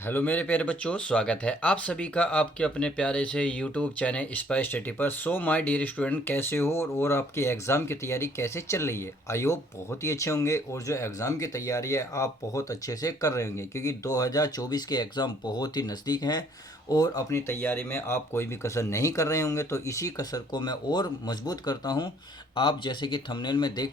Hello मेरे प्यारे बच्चों, स्वागत है आप सभी का आपके अपने प्यारे से यूट्यूब चैनल स्पाइस स्टडी पर। सो माय डियर स्टूडेंट, कैसे हो और आपकी एग्ज़ाम की तैयारी कैसे चल रही है। आई होप बहुत ही अच्छे होंगे और जो एग्ज़ाम की तैयारी है आप बहुत अच्छे से कर रहे होंगे, क्योंकि 2024 के एग्ज़ाम बहुत ही नज़दीक हैं और अपनी तैयारी में आप कोई भी कसर नहीं कर रहे होंगे। तो इसी कसर को मैं और मजबूत करता हूँ। आप जैसे कि थंबनेल में देख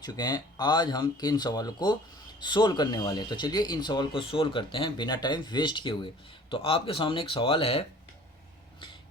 चुके हैं, आज हम किन सवालों को सोल्व करने वाले हैं। तो चलिए इन सवाल को सोल्व करते हैं बिना टाइम वेस्ट किए हुए। तो आपके सामने एक सवाल है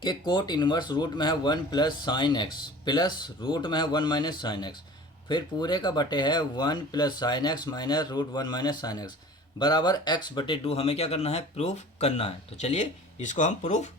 कि कोट इनवर्स रूट में है 1 + sin x प्लस रूट में है 1 - sin x, फिर पूरे का बटे है 1 + sin x minus root 1 - sin x बराबर x/2। हमें क्या करना है? प्रूफ करना है। तो चलिए इसको हम प्रूफ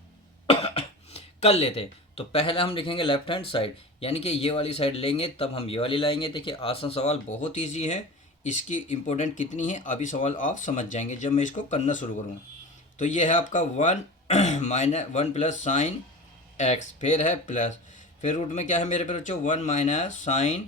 कर लेते हैं। तो पहले हम लिखेंगे लेफ्ट हैंड साइड, यानी कि ये वाली साइड लेंगे तब हम ये वाली लाएंगे। देखिए आसान सवाल, बहुत ईजी है। इसकी इम्पोर्टेंट कितनी है अभी सवाल आप समझ जाएंगे जब मैं इसको करना शुरू करूँगा। तो ये है आपका 1 - 1 + sin x, फिर है प्लस, फिर रूट में क्या है मेरे पे बच्चों 1 - sin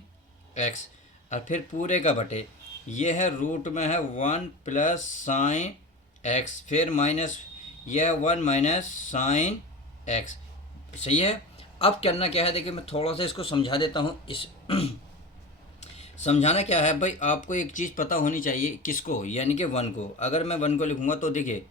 x, और फिर पूरे का बटे ये है रूट में है 1 + sin x, फिर माइनस ये है 1 - sin x। सही है। अब करना क्या है, देखिए मैं थोड़ा सा इसको समझा देता हूँ। इस समझाना क्या है भाई, आपको एक चीज़ पता होनी चाहिए, किसको, यानी कि वन को। अगर मैं वन को लिखूंगा तो देखिए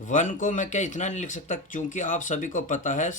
वन को मैं क्या इतना नहीं लिख सकता, क्योंकि आप सभी को पता है।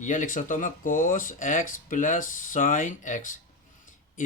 यह लिख सकता हूँ मैं cos x plus sine x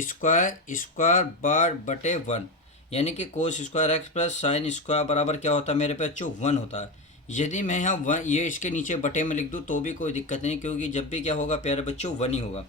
square square bar बटे 1, यानी कि cos square x plus sine square बराबर क्या होता है मेरे पे बच्चों? 1 होता है। यदि मैं यहाँ वन ये इसके नीचे बटे में लिख दूँ तो भी कोई दिक्कत नहीं, क्योंकि जब भी क्या होगा प्यारे बच्चों 1 ही होगा।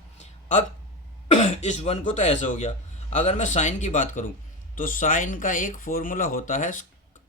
अब इस 1 को तो ऐसा हो गया। अगर मैं साइन की बात करूं तो साइन का एक फॉर्मूला होता है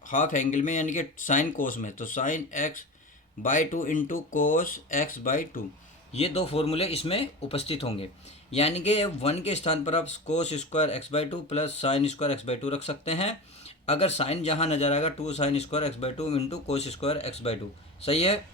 हाफ एंगल में, यानी कि साइन कोस में। तो sin x/2 into cos x/2, ये दो फॉर्मूले इसमें उपस्थित होंगे। यानी कि 1 के स्थान पर आप cos square x/2 plus sine square x/2 रख सकते हैं। अगर साइन जहाँ नजर आएगा 2 sin² x/2 into cos square x/2। सही है।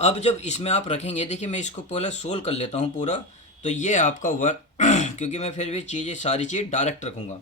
अब जब इसमें आप रखेंगे, देखिए मैं इसको पहले सोल्व कर लेता हूँ पूरा। तो ये आपका वन क्योंकि मैं फिर भी चीज़ें सारी चीज़ डायरेक्ट रखूँगा।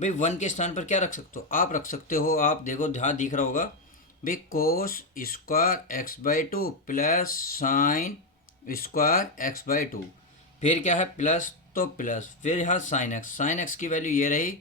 भाई 1 के स्थान पर क्या रख सकते हो? आप रख सकते हो, आप देखो ध्यान दिख रहा होगा भाई, cos square x/2 plus sine square x/2, फिर क्या है प्लस, तो प्लस, फिर यहाँ साइन एक्स की वैल्यू ये रही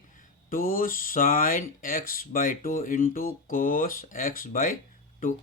2 sin x/2 into cos x/2।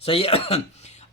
सही है।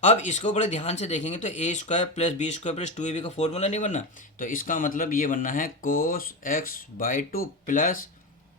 अब इसको बड़े ध्यान से देखेंगे तो a² plus b² plus 2ab का फॉर्मूला नहीं बनना। तो इसका मतलब ये बनना है कोस x/2 प्लस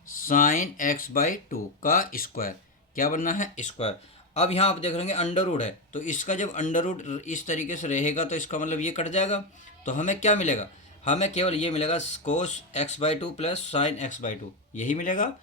साइन x/2 का स्क्वायर। क्या बनना है? स्क्वायर। अब यहाँ आप देख रहे होंगे अंडर रूट है, तो इसका जब अंडर रूट इस तरीके से रहेगा तो इसका मतलब ये कट जाएगा। तो हमें क्या मिलेगा? हमें केवल ये मिलेगा कोस x/2 प्लस साइन x/2, यही मिलेगा।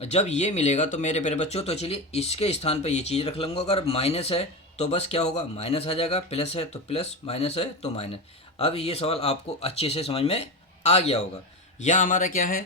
जब ये मिलेगा तो मेरे प्यारे बच्चों, तो चलिए इसके स्थान पर ये चीज़ रख लूँगा। अगर माइनस है तो बस क्या होगा? माइनस आ जाएगा, प्लस है तो प्लस, माइनस है तो माइनस। अब ये सवाल आपको अच्छे से समझ में आ गया होगा। यह हमारा क्या है?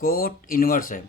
कोट इनवर्स है।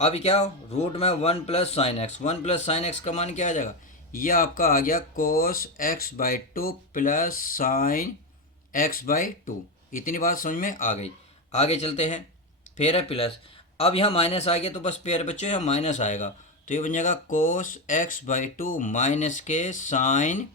अब क्या रूट में 1 + sin x, 1 + sin x का मान क्या आ जाएगा? यह आपका आ गया कोस x/2 प्लस साइन x/2। इतनी बात समझ में आ गई। आगे चलते हैं। फिर है प्लस, अब यहाँ माइनस आ गया तो बस प्यारे बच्चों यहाँ माइनस आएगा। तो ये बन जाएगा कोस x/2 माइनस के साइन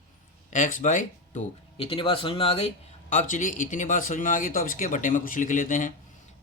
x/2। इतनी बात समझ में आ गई। अब चलिए इतनी बात समझ में आ गई तो अब इसके बटे में कुछ लिख लेते हैं।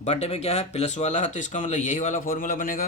बटे में क्या है? प्लस वाला है, तो इसका मतलब यही वाला फॉर्मूला बनेगा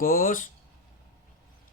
कोस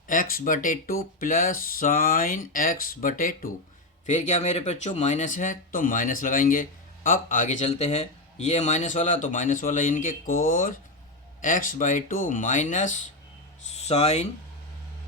x/2 प्लस साइन x/2। फिर क्या मेरे बच्चों माइनस है तो माइनस लगाएंगे। अब आगे चलते हैं। ये माइनस वाला तो माइनस वाला, यानी कि कोस x/2 माइनस साइन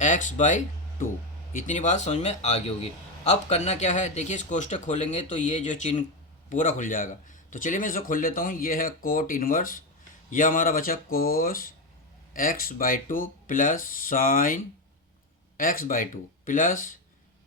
x/2। इतनी बात समझ में आ गई होगी। अब करना क्या है, देखिए इस कोष्टक खोलेंगे तो ये जो चिन्ह पूरा खुल जाएगा। तो चलिए मैं इसे खोल लेता हूँ। ये है कोट इनवर्स। यह हमारा बचा कोस x/2 plus sign x/2 plus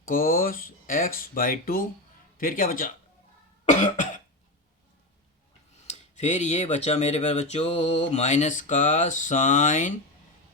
cos x/2। फिर क्या बचा? फिर ये बचा मेरे प्यारे बच्चों माइनस का साइन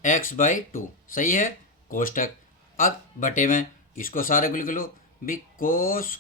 x/2। सही है। कोष्टक। अब बटे में इसको सारे को लिख लो भी, कोस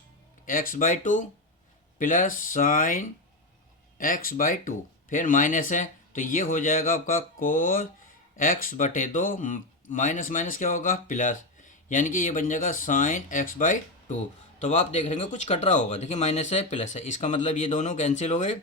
x/2 प्लस साइन x/2, फिर माइनस है तो ये हो जाएगा आपका कोस एक्स बटे दो, माइनस माइनस क्या होगा प्लस, यानी कि ये बन जाएगा साइन एक्स बाई टू। तो आप देख रहे हैं कुछ कट रहा होगा, देखिए माइनस है प्लस है, इसका मतलब ये दोनों कैंसिल हो गए।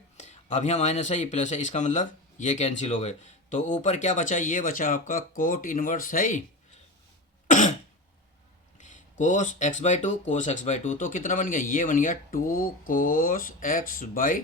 अब यहाँ माइनस है ये प्लस है, इसका मतलब ये कैंसिल हो गए। तो ऊपर क्या बचा, ये बचा आपका कोट इनवर्स है ही cos x by two, cos x by two. तो कितना बन गया, ये बन गया two cos x by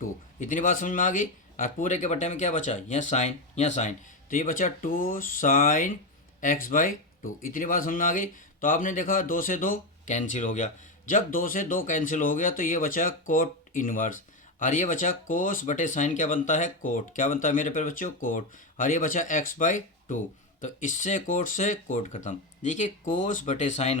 two. इतनी बात समझ में आ गई। और पूरे के बटे में क्या बचा, यहाँ साइन यहाँ साइन, तो ये बचा two sine x by two. इतनी बात समझ में आ गई। तो आपने देखा दो से दो कैंसिल हो गया। जब दो से दो कैंसिल हो गया तो ये बचा कोट इनवर्स, और ये बचा कोस बटे साइन, क्या बनता है कोट, क्या बनता है मेरे प्यारे बच्चों कोट। और ये बचा एक्स बाई टू। तो इससे कोट से कोट खत्म। देखिए कोस बटे साइन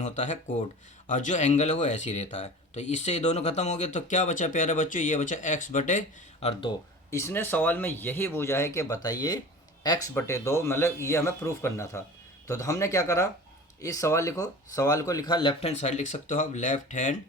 होता है कोट, और जो एंगल है वो ऐसे ही रहता है। तो इससे ये दोनों खत्म हो गए। तो क्या बचा प्यारे बच्चों, ये बचा एक्स बटे और दो। इसने सवाल में यही पूछा है कि बताइए एक्स बटे दो, मतलब ये हमें प्रूफ करना था। तो हमने क्या करा, इस सवाल लिखो, सवाल को लिखा लेफ्ट हैंड साइड लिख सकते हो आप, left hand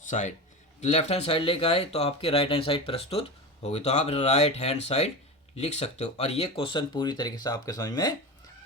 side. Left hand side लेकर आए तो आपकी राइट हैंड साइड प्रस्तुत होगी, तो आप राइट हैंड साइड लिख सकते हो। और ये क्वेश्चन पूरी तरीके से आपके समझ में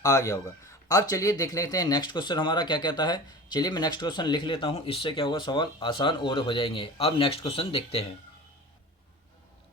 आ गया होगा। अब चलिए देख लेते हैं नेक्स्ट क्वेश्चन हमारा क्या कहता है। चलिए मैं नेक्स्ट क्वेश्चन लिख लेता हूँ, इससे क्या होगा सवाल आसान और हो जाएंगे। अब नेक्स्ट क्वेश्चन देखते हैं।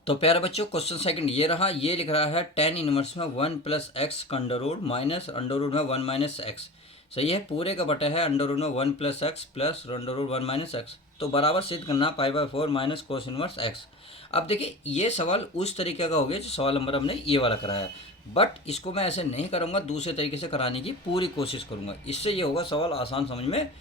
तो प्यारे बच्चों क्वेश्चन सेकंड ये रहा, ये लिख रहा है टेन इनवर्स में वन प्लस एक्स का under root minus under root में वन माइनस एक्स। सही है, पूरे का बटा है अंडर रूट में one plus x plus under root one minus x. तो बराबर सिद्ध करना pi by four minus cos inverse x. अब देखिए ये सवाल उस तरीके का हो गया जो सवाल नंबर हमने ये वाला कराया है, बट इसको मैं ऐसे नहीं करूँगा, दूसरे तरीके से कराने की पूरी कोशिश करूँगा। इससे ये होगा सवाल आसान समझ में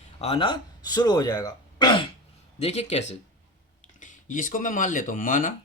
आना शुरू हो जाएगा। देखिए कैसे, इसको मैं मान लेता हूँ, माना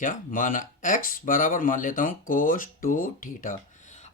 क्या, माना x बराबर मान लेता हूँ कोस टू थीटा।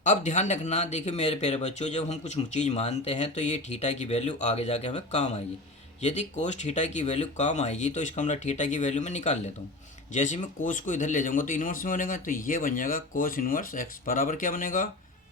अब ध्यान रखना, देखिए मेरे प्यारे बच्चों, जब हम कुछ चीज़ मानते हैं तो ये थीटा की वैल्यू आगे जाके हमें काम आएगी। यदि कोस थीटा की वैल्यू काम आएगी तो इसका मतलब थीटा की वैल्यू मैं निकाल लेता हूँ। जैसे मैं कोस को इधर ले जाऊँगा तो इन्वर्स में बनेगा, तो ये बन जाएगा कोस इन्वर्स एक्स बराबर क्या बनेगा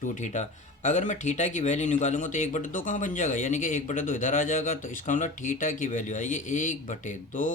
टू थीटा। अगर मैं थीटा की वैल्यू निकालूंगा तो एक बटे दो कहाँ बन जाएगा, यानी कि एक बटे दो इधर आ जाएगा, तो इसका मतलब थीटा की वैल्यू आएगी एक बटे दो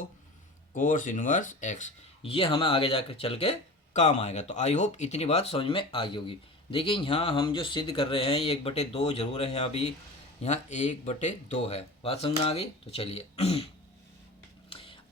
कोस इनवर्स एक्स। ये हमें आगे जाकर चल के काम आएगा। तो आई होप इतनी बात समझ में आ गई होगी। देखिए यहाँ हम जो सिद्ध कर रहे हैं ये एक बटे दो जरूर है, अभी यहाँ एक बटे दो है, बात समझ में आ गई। तो चलिए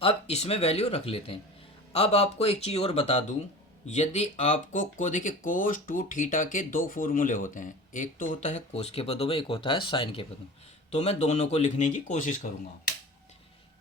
अब इसमें वैल्यू रख लेते हैं। अब आपको एक चीज़ और बता दूं, यदि आपको को देखिए कोस टू थीटा के दो फॉर्मूले होते हैं, एक तो होता है कोस के पदों में, एक होता है साइन के पदों में। तो मैं दोनों को लिखने की कोशिश करूँगा।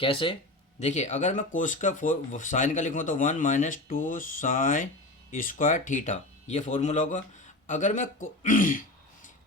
कैसे, देखिए अगर मैं कोस का साइन का लिखूँगा तो one minus two sine square theta, ये फॉर्मूला होगा। अगर मैं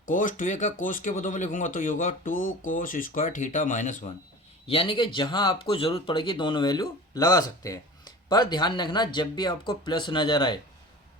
कोस टू ए का कोस के पदों में लिखूँगा तो ये होगा two cos square theta minus one. यानी कि जहाँ आपको ज़रूरत पड़ेगी दोनों वैल्यू लगा सकते हैं। पर ध्यान रखना जब भी आपको प्लस नज़र आए,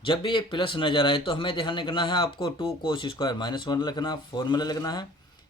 जब भी ये प्लस नज़र आए तो हमें ध्यान रखना है आपको two cos square minus one लिखना, फॉर्मूला लिखना है।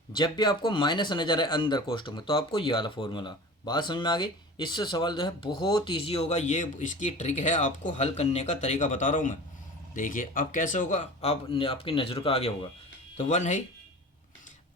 जब भी आपको माइनस नज़र आए अंदर कोष्टक में तो आपको ये वाला फॉर्मूला। बात समझ में आ गई। इससे सवाल जो है बहुत ईजी होगा, ये इसकी ट्रिक है, आपको हल करने का तरीका बता रहा हूँ मैं। देखिए अब कैसे होगा, आप आपकी नज़रों का आगे होगा। तो वन है,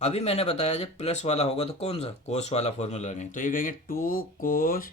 अभी मैंने बताया जब प्लस वाला होगा तो कौन सा कोस वाला फॉर्मूला लगेंगे, तो ये कहेंगे टू कोस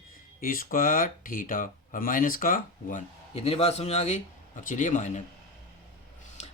स्क्वायर थीटा और माइनस का वन। इतनी बात समझ आ गई। अब चलिए माइनस,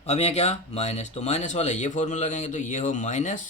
अब यहाँ क्या माइनस, तो माइनस वाला ये फॉर्मूला लगाएंगे तो ये हो माइनस।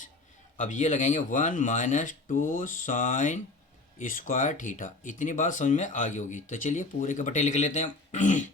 अब ये लगाएंगे one minus two sine square theta. इतनी बात समझ में आ गई होगी। तो चलिए पूरे के बटे लिख लेते हैं।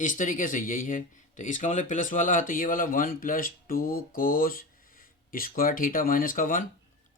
इस तरीके से यही है, तो इसका मतलब प्लस वाला है तो ये वाला one plus two cos square theta minus का वन।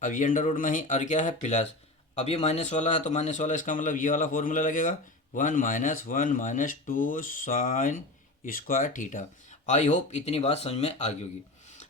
अब ये अंडर रूट में ही, और क्या है प्लस। अब ये माइनस वाला है तो माइनस वाला, इसका मतलब ये वाला फॉर्मूला लगेगा one minus two sine square theta. I hope इतनी बात समझ में आ गई होगी।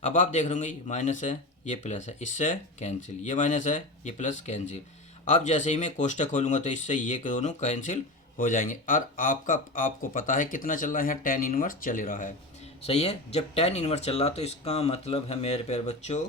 अब आप देख रहे होंगे माइनस है ये प्लस है, इससे कैंसिल, ये माइनस है ये प्लस कैंसिल। अब जैसे ही मैं कोष्टक खोलूँगा तो इससे ये दोनों कैंसिल हो जाएंगे। और आपको पता है कितना चल रहा है, यहाँ टेन इनवर्स चल रहा है। सही है, जब टेन इनवर्स चल रहा तो इसका मतलब है मेरे प्यारे बच्चों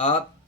आप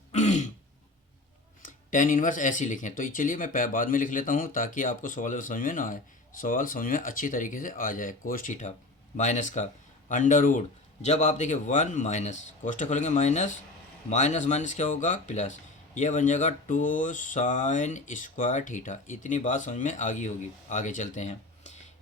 टेन इनवर्स ऐसे ही लिखें। तो चलिए मैं बाद में लिख लेता हूँ ताकि आपको सवाल समझ में ना आए, सवाल समझ में अच्छी तरीके से आ जाए। कोस थीटा माइनस का अंडर रूट, जब आप देखिए वन माइनस कोष्टक खोलेंगे माइनस माइनस माइनस क्या होगा प्लस, ये बन जाएगा टू साइन स्क्वायर थीटा। इतनी बात समझ में आ गई होगी। आगे चलते हैं,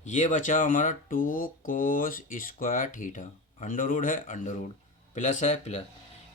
ये बचा हमारा two cos square theta under root है अंडर रूट, प्लस है प्लस,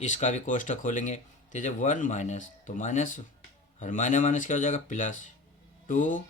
इसका भी कोष्टक खोलेंगे तो जब 1 माइनस तो माइनस, और माइनस माइनस क्या हो जाएगा प्लस 2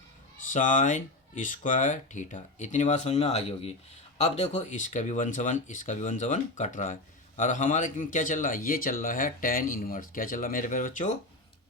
साइन स्क्वायर थीटा। इतनी बात समझ में आ गई होगी। अब देखो इसका भी 1 से 1, इसका भी 1 से 1 कट रहा है, और हमारे क्या चल रहा है, ये चल रहा है tan इनवर्स। क्या चल रहा है मेरे प्यारे बच्चों,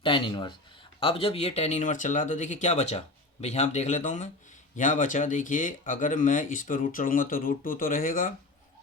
tan इनवर्स। अब जब ये tan इनवर्स चल रहा है तो देखिए क्या बचा भाई, यहाँ देख लेता हूँ मैं, यहाँ बचा देखिए, अगर मैं इस पर रूट चढ़ूँगा तो √2 तो रहेगा,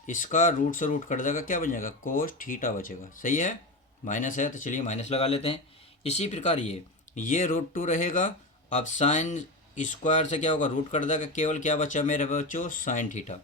इसका रूट से रूट कट जाएगा, क्या बन जाएगा कोस थीटा बचेगा। सही है, माइनस है तो चलिए माइनस लगा लेते हैं। इसी प्रकार ये √2 रहेगा। अब साइन स्क्वायर से क्या होगा, रूट कट जाएगा, केवल क्या बचा मेरे बच्चों साइन थीटा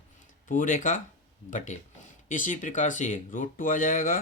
पूरे का बटे। इसी प्रकार से ये √2 आ जाएगा।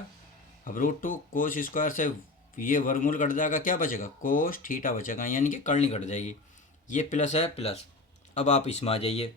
अब √2 कोस स्क्वायर से ये वर्गमूल कट जाएगा, क्या बचेगा कोस थीटा बचेगा, यानी कि करनी कट जाएगी। ये प्लस है प्लस। अब आप इसमें आ जाइए,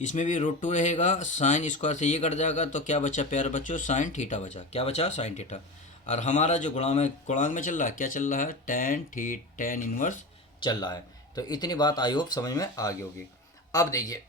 इसमें भी √2 रहेगा, साइन स्क्वायर से ये कट जाएगा तो क्या बचा प्यारे बच्चों साइन थीटा बचा। क्या बचा साइन थीटा। और हमारा जो गुणांक में चल रहा है, क्या चल रहा है tan इनवर्स चल रहा है। तो इतनी बात आई होप समझ में आ गई होगी। अब देखिए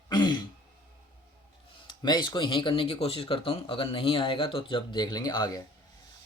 मैं इसको यहीं करने की कोशिश करता हूँ, अगर नहीं आएगा तो जब देख लेंगे आ गया।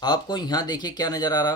आपको यहाँ देखिए क्या नज़र आ रहा,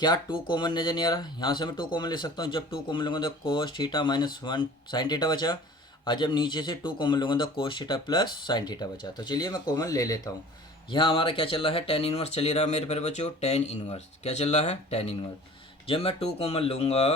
क्या 2 कॉमन नज़र नहीं आ रहा। यहाँ से मैं 2 कॉमन ले सकता हूँ, जब 2 कॉमन लूँगा तो cos theta minus 1 sine theta बचा, और जब नीचे से 2 कॉमन लूँगा तो cos theta plus sine theta बचा। तो चलिए मैं कॉमन ले लेता हूँ। यहाँ हमारा क्या चल रहा है, tan इनवर्स चल रहा है मेरे प्यारे बच्चों, tan इनवर्स क्या चल रहा है tan इनवर्स। जब मैं 2 कॉमन लूँगा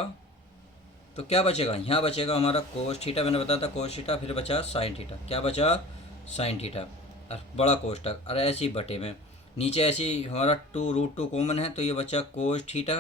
तो क्या बचेगा, यहाँ बचेगा हमारा कोस थीटा, मैंने बताया था कोस थीटा, फिर बचा साइन थीटा, क्या बचा साइन थीटा, और बड़ा कोष्टक, और ऐसी बटे में नीचे ऐसी हमारा √2 कॉमन है तो ये बचा कोस थीटा,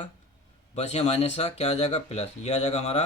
बस यहाँ माइनस का क्या आ जाएगा प्लस, ये आ जाएगा हमारा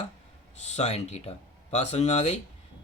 साइन थीटा। बात समझ में आ गई।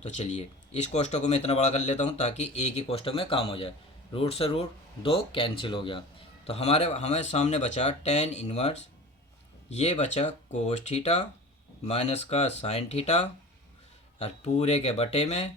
तो चलिए इस कोष्टक को मैं इतना बड़ा कर लेता हूँ ताकि एक ही कोष्टक में काम हो जाए। रूट से रूट 2 कैंसिल हो गया, तो हमें सामने बचा tan इनवर्स, ये बचा कोस थीटा माइनस का साइन थीटा, और पूरे के बटे में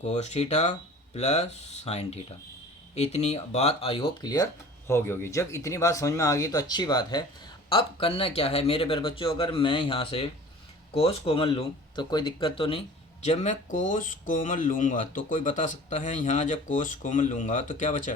cos theta plus sine theta. इतनी बात आई होप क्लियर हो गई होगी। जब इतनी बात समझ में आ गई तो अच्छी बात है। अब करना क्या है मेरे प्यारे बच्चों, अगर मैं यहाँ से कोस कॉमन लूँ तो कोई दिक्कत तो नहीं। जब मैं कोस कॉमन लूँगा तो कोई बता सकता है, यहाँ जब कोस कॉमन लूँगा तो क्या बचा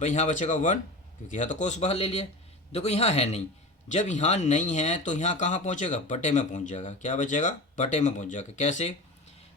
भाई, यहाँ बचेगा 1, क्योंकि यहाँ तो कोस बाहर ले लिया। देखो यहाँ है नहीं, जब यहाँ नहीं है तो यहाँ कहाँ पहुँचेगा, बटे में पहुँच जाएगा। क्या बचेगा, बटे में पहुँच जाएगा। कैसे,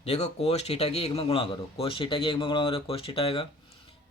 देखो कोस थीटा की 1 में गुणा करो, कोस थीटा की 1 में गुणा करो, कोस थीटा आएगा।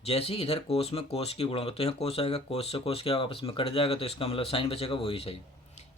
जैसे ही इधर कोस में कोस की गुणा करो तो यहाँ कोस आएगा, कोस से कोस क्या आपस में कट जाएगा, तो इसका मतलब साइन बचेगा, वही सही।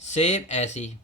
सेम ऐसे ही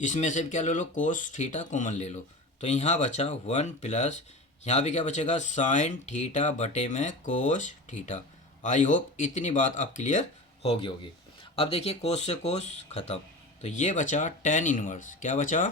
इसमें से क्या ले लो, कोस थीटा कॉमन ले लो, तो यहाँ बचा 1 प्लस, यहाँ भी क्या बचेगा साइन थीटा बटे में कोस थीटा। आई होप इतनी बात आप क्लियर हो गई होगी। अब देखिए कोस से कोस खत्म, तो ये बचा tan इनवर्स, क्या बचा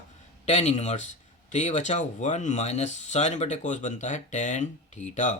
tan इनवर्स, तो ये बचा 1 माइनस साइन बटे कोस बनता है tan थीटा,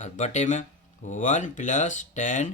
और बटे में 1 प्लस tan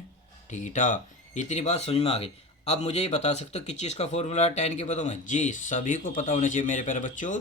थीटा। इतनी बात समझ में आ गई। अब मुझे ये बता सकते हो किस चीज़ का फॉर्मूला है tan के पदों में, जी सभी को पता होना चाहिए मेरे प्यारे बच्चों।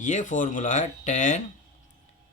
ये फॉर्मूला है tan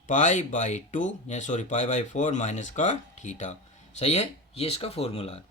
π/2 या सॉरी π/4 माइनस का थीटा। सही है, ये इसका फॉर्मूला है।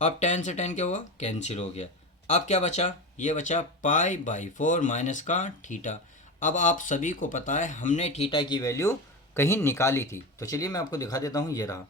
अब tan से tan क्या हुआ, कैंसिल हो गया। अब क्या बचा, ये बचा π/4 माइनस का थीटा। अब आप सभी को पता है हमने थीटा की वैल्यू कहीं निकाली थी, तो चलिए मैं आपको दिखा देता हूँ। ये रहा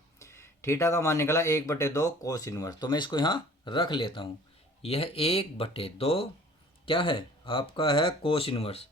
थीटा का मान निकला 1/2 कोस इनवर्स, तो मैं इसको यहाँ रख लेता हूँ। यह 1/2 क्या है आपका है कोस इनवर्स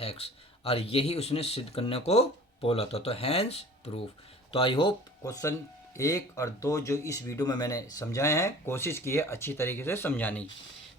एक्स, और यही उसने सिद्ध करने को बोला था, तो हैंस प्रूफ। तो आई होप क्वेश्चन 1 और 2 जो इस वीडियो में मैंने समझाए हैं, कोशिश की है अच्छी तरीके से समझाने की।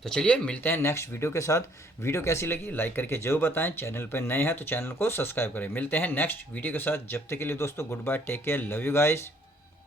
तो चलिए मिलते हैं नेक्स्ट वीडियो के साथ। वीडियो कैसी लगी लाइक करके जरूर बताएं, चैनल पर नए हैं तो चैनल को सब्सक्राइब करें। मिलते हैं नेक्स्ट वीडियो के साथ, जब तक के लिए दोस्तों goodbye, take care, love you guys.